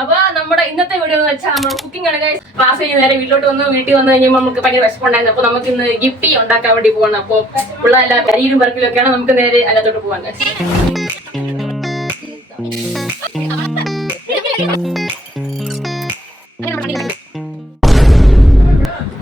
അപ്പൊ നമ്മുടെ ഇന്നത്തെ വീഡിയോ എന്ന് വെച്ചാൽ നമ്മൾ കുക്കിംഗ് ആണ് ക്ലാസ് കഴിഞ്ഞ് നേരെ വീട്ടിലോട്ട് വന്ന് വീട്ടിൽ വന്നു കഴിയുമ്പോൾ നമുക്ക് ഭയങ്കര വിശപ്പുണ്ടായിരുന്നു. അപ്പൊ നമുക്ക് ഇന്ന് ഗിപ്പി ഉണ്ടാക്കാൻ വേണ്ടി പോകണം. അപ്പൊ പിള്ളേരെല്ലാം കരിയിലും പറക്കിലും ഒക്കെയാണ് നമുക്ക് നേരെ അതിനകത്തോട്ട് പോകാൻ.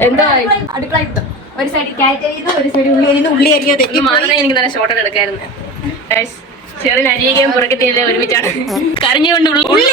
എന്താ അടുക്കള ഒരു സൈഡ് ക്യാരറ്റ് ഒരു സൈഡ് ഉള്ളി അരിഞ്ഞത് മാത്രമേ എനിക്ക് നല്ല ഷോർട്ട് എടുക്കായിരുന്നു. ചെറിയ അരിയുകയും പുറക്കത്തില്ല ഒരുമിച്ചാണ് കരഞ്ഞുകൊണ്ട് ഉള്ളി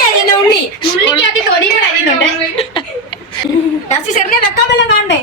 വെക്കാൻ കാണണ്ടേ.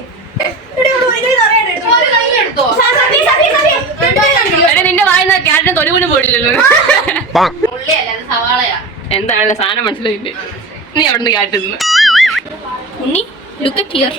നിന്റെ വായന ക്യാരറ്റിന് തൊലി പോലും പോയില്ലല്ലോ. എന്താണ് സാധനം മനസ്സിലായില്ലേ? നീ അവിടെ നിന്ന് ക്യാരറ്റ് തിന്നു. ഉണ്ണി look at here.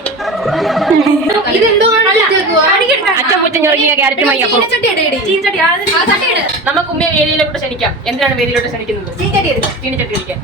നമുക്ക് ഉമ്മയെ വേദിയിലോട്ട് ക്ഷണിക്കാം. എന്തിനാണ് വേദിയിലോട്ട് ക്ഷണിക്കുന്നത്? ചീനിച്ചട്ടി അടിക്കാൻ.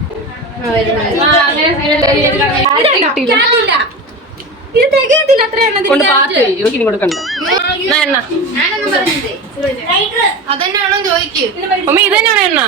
കൊടുക്കണ്ട. അതന്നെയാണോ ചോദിക്കും? ഉമ്മ ഇതന്നെയാണോ എണ്ണ?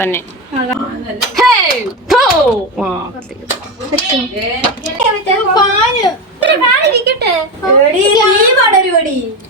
തന്നെ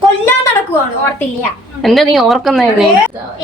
കൊല്ലാൻ നടക്കുവാണ്. ഓർത്തില്ല. എന്താ നീ ഓർക്കുന്നേ?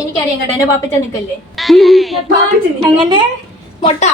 എനിക്കറിയാം കേട്ടോ. എന്റെ പാപ്പിച്ച നിക്കല്ലേ. എങ്ങനെ മുട്ട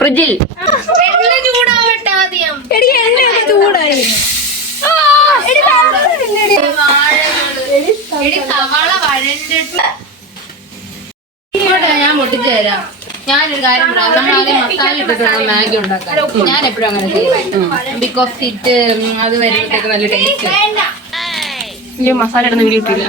ഫ്രിഡ്ജിൽ ചൂടാവട്ടെ ആദ്യം. ചൂടായി സവാള വഴണ്ടിട്ട് ഞാൻ പൊട്ടിച്ചു തരാം. ഞാനൊരു കാര്യം പറയാം. നമ്മളാദ്യം മസാല ഇട്ടിട്ടുള്ള മാഗി ഉണ്ടാക്കാം. ഞാൻ എപ്പോഴും അങ്ങനെ ചെയ്യും. ബിക്കോസ് ഇറ്റ് അത് വരുമ്പോഴത്തേക്ക് നല്ല ടേസ്റ്റ്. മസാല ഇടുന്ന വീഡിയോ ഇട്ടില്ല.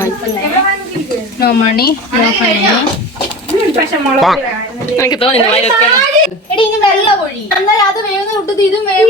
നോ മണി നോ പണി. എനിക്ക് തോന്നുന്നു വെള്ളം ഒഴി. എന്നാൽ അത് വേഗം വിട്ടത് ഇതും വേഗം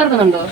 ഓർക്കുന്നുണ്ടോ?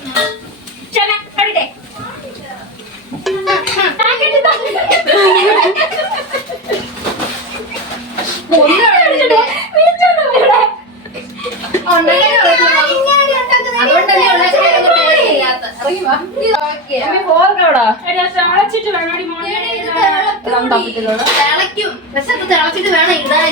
തിളച്ചിട്ട് വേണം ഇടാൻ.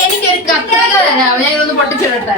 എനിക്കൊരു കത്രിക തരാം. ഞാൻ ഇതൊന്ന് പൊട്ടിച്ചിടട്ടെ.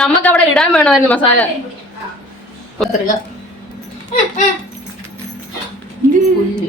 നമുക്ക് അവിടെ ഇടാൻ വേണമായിരുന്നു മസാല.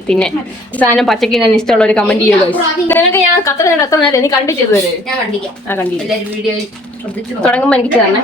പിന്നെ സാധനം പച്ചക്ക് ഞാൻ ഇഷ്ടമുള്ള ഒരു കമന്റ് ചെയ്യുക. നിങ്ങൾക്ക് ഞാൻ കത്ര എത്ര നേരം നീ കണ്ടു ചെയ്തു തരേ? തുടങ്ങുമ്പോ എനിക്ക് തരണേ.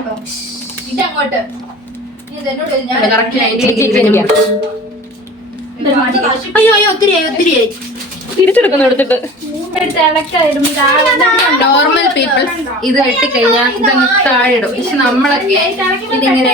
തിരിച്ചെടുക്കുന്നു എടുത്തിട്ട്. നോർമൽ പീപ്പിൾസ് ഇത് വെട്ടിക്കഴിഞ്ഞാൽ ഇതങ്ങ് താഴെ ഇടും. പക്ഷെ നമ്മളൊക്കെ ഇതിങ്ങനെ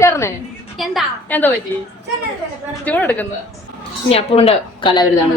ചേർന്നേ എന്താ എന്താ പറ്റി? ചൂടെടുക്കുന്നത് ഇനി അപ്പൂറിന്റെ കലാവിരുതാണ്.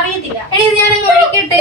അറിയത്തില്ല. ഞാനങ്ങ് ഒഴിക്കട്ടെ.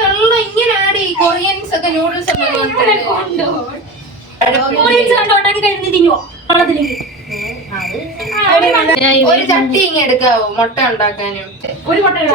വെള്ളം ഇങ്ങനെ ആഡ് ചെയ്യും. കൊറിയൻസ് ഒക്കെ നൂഡിൽസ് ഒക്കെ ഒരു ചട്ടി ഇങ്ങനെ എടുക്കാവോ മുട്ട ഉണ്ടാക്കാനും? ഒരു മുട്ട അത്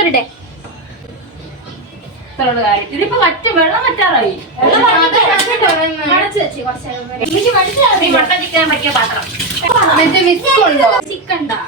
പോയിട്ടേ. ഇതിപ്പോ വെള്ളം വറ്റാറായി. മറ്റേ വിസ്കുണ്ടോ? ചിക്കണ്ടാ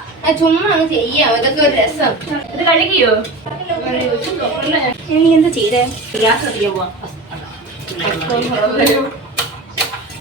ചുമ്മാ അങ്ങ് ചെയ്യാം. ഇതൊക്കെ ഒരു രസം. ഇത് കഴുകിയോ? എന്താ ചെയ്തേ?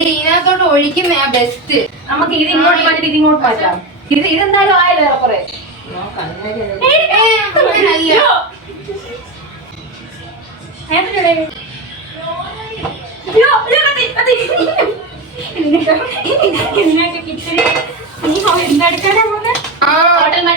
ഇതിനകത്തോട്ട് ഒഴിക്കുന്ന ബെസ്റ്റ്. നമുക്ക് ഇത് ഇങ്ങോട്ട് മാറ്റി ഇത് ഇങ്ങോട്ട് മാറ്റാം. ഇതെന്തായാലും ആയല്ലോ ഏറെക്കുറെ.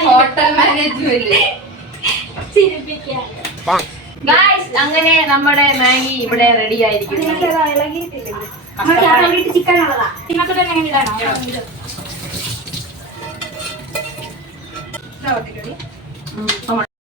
Hotel management. അങ്ങനെ നമ്മുടെ മാഗി ഇവിടെ റെഡി ആയിരിക്കുന്നു.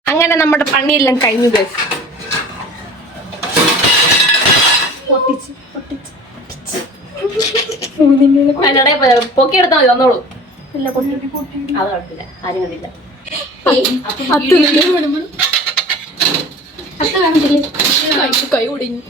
അങ്ങനെ നമ്മുടെ പണിയെല്ലാം കഴിഞ്ഞു. അതിനിടെ പൊക്കിയെടുത്താൽ മതി വന്നോളൂ. ഇല്ല പൊട്ടി അത് കുഴപ്പമില്ല, ആരും കണ്ടില്ല. കൈ ഒടിഞ്ഞു.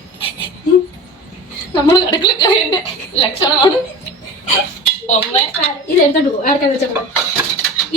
നമ്മൾ അടുക്കളക്കാരന്റെ ലക്ഷണമാണ്. ഒന്ന് ഇത് എടുത്തോണ്ട് പോകും ആർക്കാന്ന് വെച്ചാൽ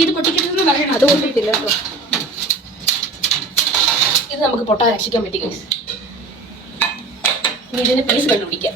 ഇത് പൊട്ടിക്കുന്നു പറയണം. അത് പൊട്ടിയിട്ടില്ല കേട്ടോ. ഇത് നമുക്ക് പൊട്ടാൻ രക്ഷിക്കാൻ പറ്റി ഗൈസ്. ഇനി ഇതിന് പീസ് കണ്ടുപിടിക്കാം.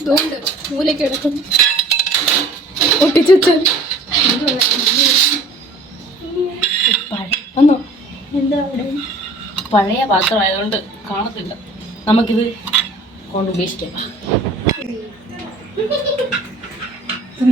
ഇതുകൊണ്ട് മൂലയ്ക്ക് കിടക്കുന്നു. പൊട്ടിച്ചു വെച്ചാൽ വന്നോ എന്താ അവിടെ പഴയ പാത്രമായതുകൊണ്ട് കാണത്തില്ല. നമുക്കിത് കൊണ്ട് ഉപേക്ഷിക്കാം.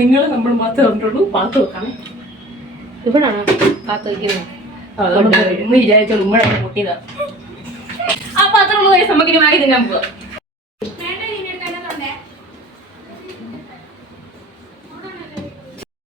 നിങ്ങൾ നമ്മൾ മാത്രമേ ഉണ്ടുള്ളൂ. പാത്രം വെക്കാണ്. ഇവിടാണ് കാത്തു വയ്ക്കുന്നത്. ഉമ്മ വിചാരിച്ചോളൂ ഉമ്മ പൊട്ടിയതാ. ആ പാത്രം നമുക്കിനി വാങ്ങി തിന്നാൻ പോവാം.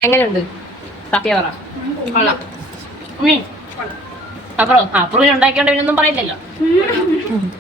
എങ്ങനെയുണ്ട് സത്യ പറ? കൊള്ളാം. അപ്പുറം അപ്പുറം ഉണ്ടാക്കിയോണ്ട് ഇവനൊന്നും പറയില്ലല്ലോ.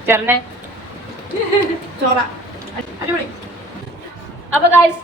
ചേർന്നെ അപ്പൊ ഗൈസ്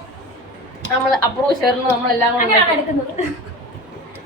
നമ്മൾ അപ്പുറവും ചേർന്ന് നമ്മളെല്ലാം കൂടെ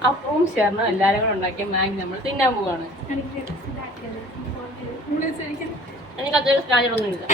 അപ്പുറവും ചേർന്ന് എല്ലാരും കൂടെ ഉണ്ടാക്കിയ മാഗി നമ്മൾ തിന്നാൻ പോവാണ്. എനിക്ക് അത്രയും സ്റ്റാൻഡേർഡ് ഒന്നും ഇല്ല.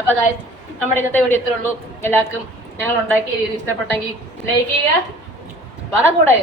അപ്പൊ ഗൈസ് നമ്മുടെ ഇന്നത്തെ വീഡിയോ ഇത്രേ ഉള്ളൂ. എല്ലാവർക്കും ഞങ്ങൾ ഉണ്ടാക്കിയ രീതി ഇഷ്ടപ്പെട്ടെങ്കിൽ ലൈക്ക് ചെയ്യുക. പറ കൂടെ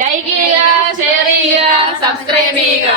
ലൈക്ക് ചെയ്യുക, ഷെയർ ചെയ്യുക, സബ്സ്ക്രൈബ് ചെയ്യുക,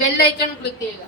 ബെൽ ഐക്കൺ ക്ലിക്ക് ചെയ്യുക.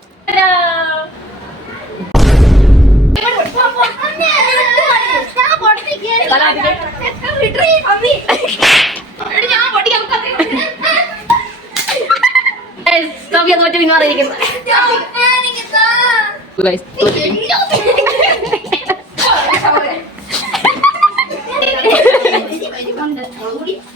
തോറ്റ് പിന്മാറിയിരിക്കുന്നു.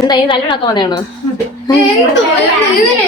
എന്താ ഈ നല്ലോണൊക്കെ വന്നെയാണോ?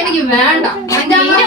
എനിക്ക് വേണ്ട. ഞാനേ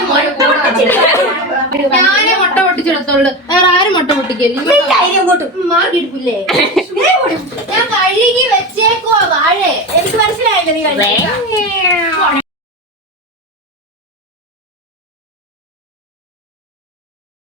മുട്ട പൊട്ടിച്ചെടുത്തോളൂ, വേറെ ആരും മുട്ട പൊട്ടിക്കല്ലേ. മാറിയിട്ടില്ലേ? ഞാൻ കഴുകി വെച്ചേക്കുവാ വാഴ. എനിക്ക് മനസ്സിലായില്ല നീ